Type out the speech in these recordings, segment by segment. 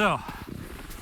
So,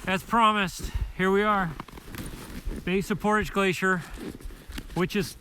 as promised, here we are, base of Portage Glacier, which is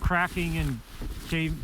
cracking and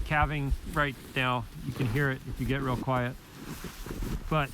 calving right now. You can hear it if you get real quiet. But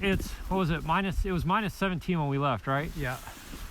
it's, what was it, it was minus 17 when we left, right? Yeah.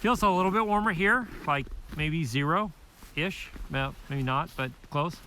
Feels a little bit warmer here, like maybe 0-ish, well, maybe not, but close.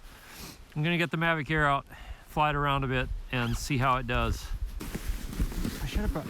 I'm gonna get the Mavic Air out, fly it around a bit, and see how it does. I should have brought...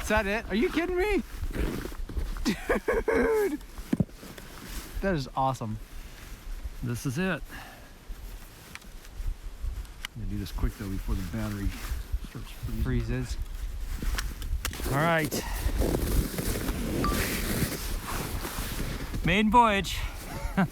Is that it? Are you kidding me? Dude! That is awesome. This is it. I'm gonna do this quick though before the battery starts Freezes. All right. Maiden voyage.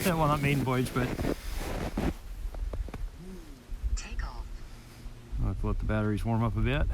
Well, not maiden voyage, but Take off. I'll have to let the batteries warm up a bit.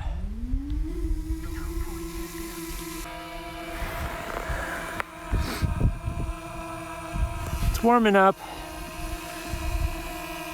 It's warming up.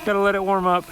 Gotta let it warm up.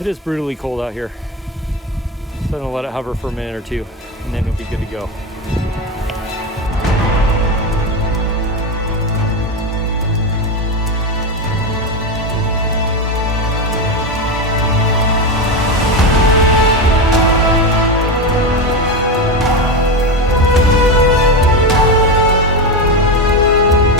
It is brutally cold out here. So I'm gonna let it hover for a minute or two, and then it'll be good to go.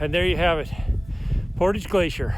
And there you have it, Portage Glacier.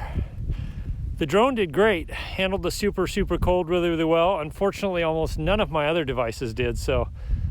The drone did great, handled the super cold really well. Unfortunately, almost none of my other devices did, so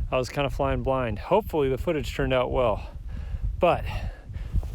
I was kind of flying blind. Hopefully the footage turned out well. But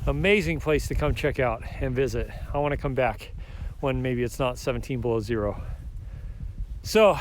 amazing place to come check out and visit. I want to come back when maybe it's not 17 below zero. So,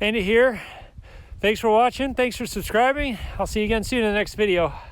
end it here. Thanks for watching, thanks for subscribing. I'll see you again soon in the next video.